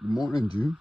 Good morning, June.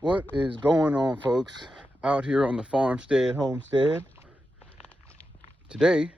What is going on, folks, out here on the farmstead homestead? Today,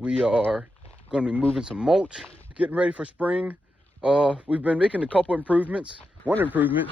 we are going to be moving some mulch, getting ready for spring. We've been making a couple improvements. One improvement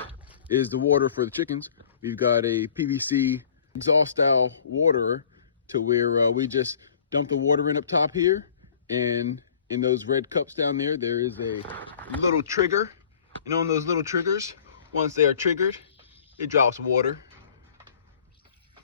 is the water for the chickens. We've got a PVC exhaust style waterer to where we just dump the water in up top here, and in those red cups down there, there is a little trigger. And on those little triggers, once they are triggered, it drops water,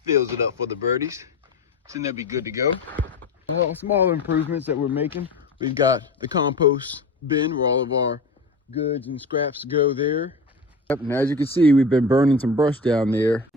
fills it up for the birdies, so then they'll be good to go. Well, small improvements that we're making. We've got the compost bin where all of our goods and scraps go there. Yep, and as you can see, we've been burning some brush down there.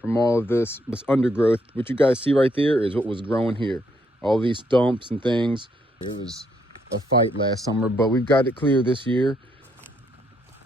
From all of this undergrowth, what you guys see right there is what was growing here. All these stumps and things. It was a fight last summer, but we've got it clear this year.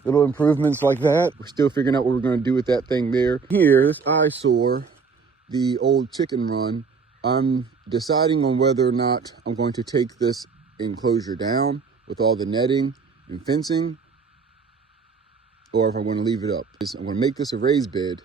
Little improvements like that. We're still figuring out what we're going to do with that thing there. Here, this eyesore, the old chicken run, I'm deciding on whether or not I'm going to take this enclosure down with all the netting and fencing, or if I want to leave it up. I'm going to make this a raised bed,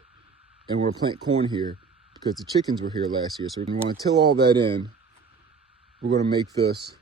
and we're going to plant corn here because the chickens were here last year. So we're going to till all that in. We're going to make this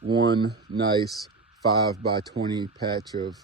one nice 5 by 20 patch of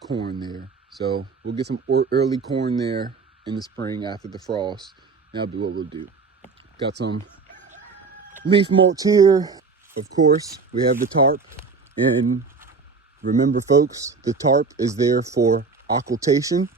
corn there. So we'll get some early corn there in the spring after the frost. That'll be what we'll do. Got some leaf mulch here. Of course, we have the tarp. And remember, folks, the tarp is there for occultation.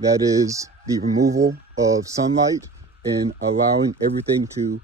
That is the removal of sunlight and allowing everything to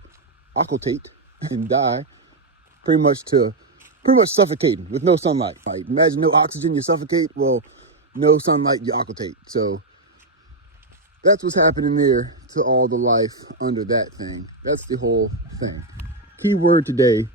occultate and die, pretty much suffocating with no sunlight. Like, imagine no oxygen, you suffocate. Well, no sunlight, you occultate. So that's what's happening there to all the life under that thing. That's the whole thing. Key word today,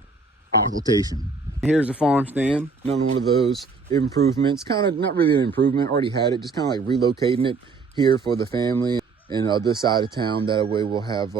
occultation. Here's the farm stand. Another one of those improvements. Kind of not really an improvement, already had it, just kind of like relocating it here for the family and this side of town. That way we'll have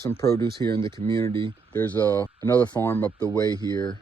some produce here in the community. There's another farm up the way here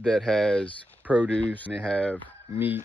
that has produce, and they have meat,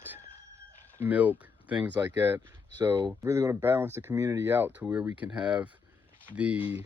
milk, things like that. So really going to balance the community out to where we can have the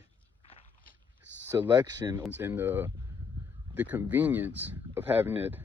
selection and the convenience of having it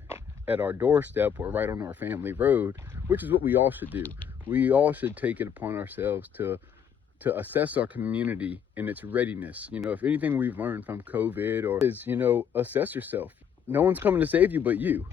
at our doorstep or right on our family road, which is what we all should do. We all should take it upon ourselves to assess our community and its readiness. You know, if anything we've learned from COVID is, assess yourself. No one's coming to save you but you.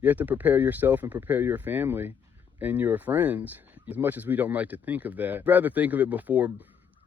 You have to prepare yourself and prepare your family and your friends. As much as we don't like to think of that, rather think of it before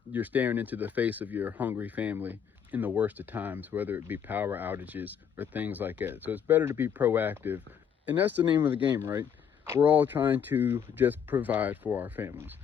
you're staring into the face of your hungry family in the worst of times, whether it be power outages or things like that. So it's better to be proactive. And that's the name of the game, right? We're all trying to just provide for our families.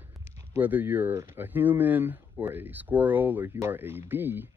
Whether you're a human or a squirrel or you are a bee,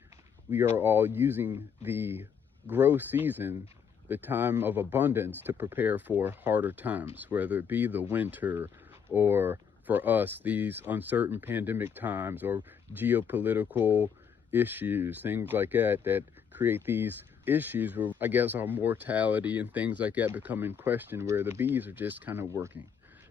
we are all using the grow season, the time of abundance, to prepare for harder times, whether it be the winter or for us, these uncertain pandemic times or geopolitical issues, things like that, that create these issues where I guess our mortality and things like that become in question, where the bees are just kind of working,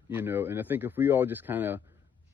and I think if we all just kind of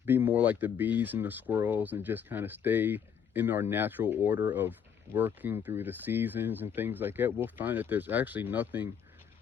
be more like the bees and the squirrels and just kind of stay in our natural order of working through the seasons and things like that, we'll find that there's actually nothing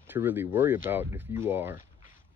to really worry about if you are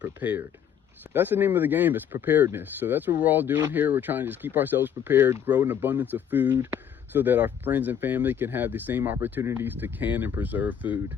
prepared. So that's the name of the game, is preparedness. So that's what we're all doing here. We're trying to just keep ourselves prepared, grow an abundance of food so that our friends and family can have the same opportunities to can and preserve food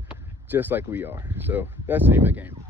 just like we are. So that's the name of the game.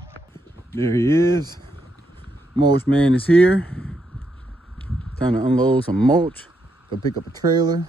There he is. Mulch man is here. Time to unload some mulch, go pick up a trailer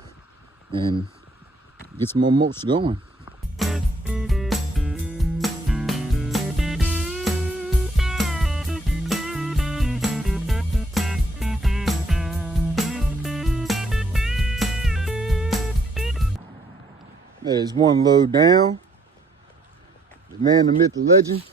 and get some more mulch going. That is one load down. The man, the myth, the legend.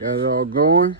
Got it all going.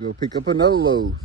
Go pick up another load.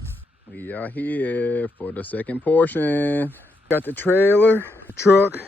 We are here for the second portion. Got the trailer, the truck,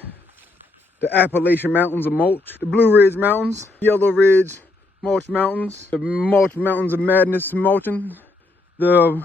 the Appalachian Mountains of mulch, the Blue Ridge Mountains, Yellow Ridge Mulch Mountains, the Mulch Mountains of Madness mulching, the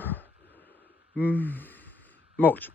mulch.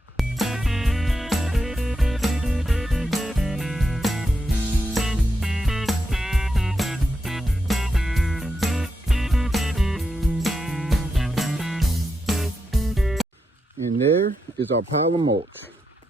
And there is our pile of mulch,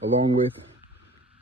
along with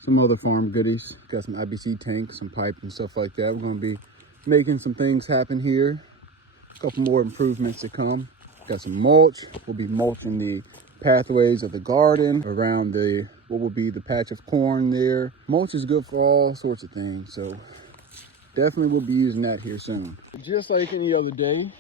some other farm goodies. Got some IBC tanks, some pipe and stuff like that. We're gonna be making some things happen here. A couple more improvements to come. Got some mulch. We'll be mulching the pathways of the garden around what will be the patch of corn there. Mulch is good for all sorts of things, so definitely we'll be using that here soon. Just like any other day,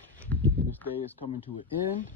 this day is coming to an end.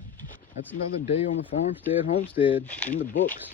That's another day on the farmstead homestead in the books.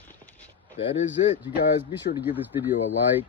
That is it. You guys be sure to give this video a like.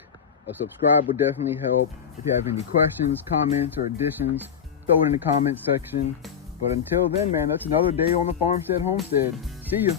A subscribe would definitely help. If you have any questions, comments, or additions, throw it in the comment section. But until then, man, that's another day on the farmstead homestead. See ya.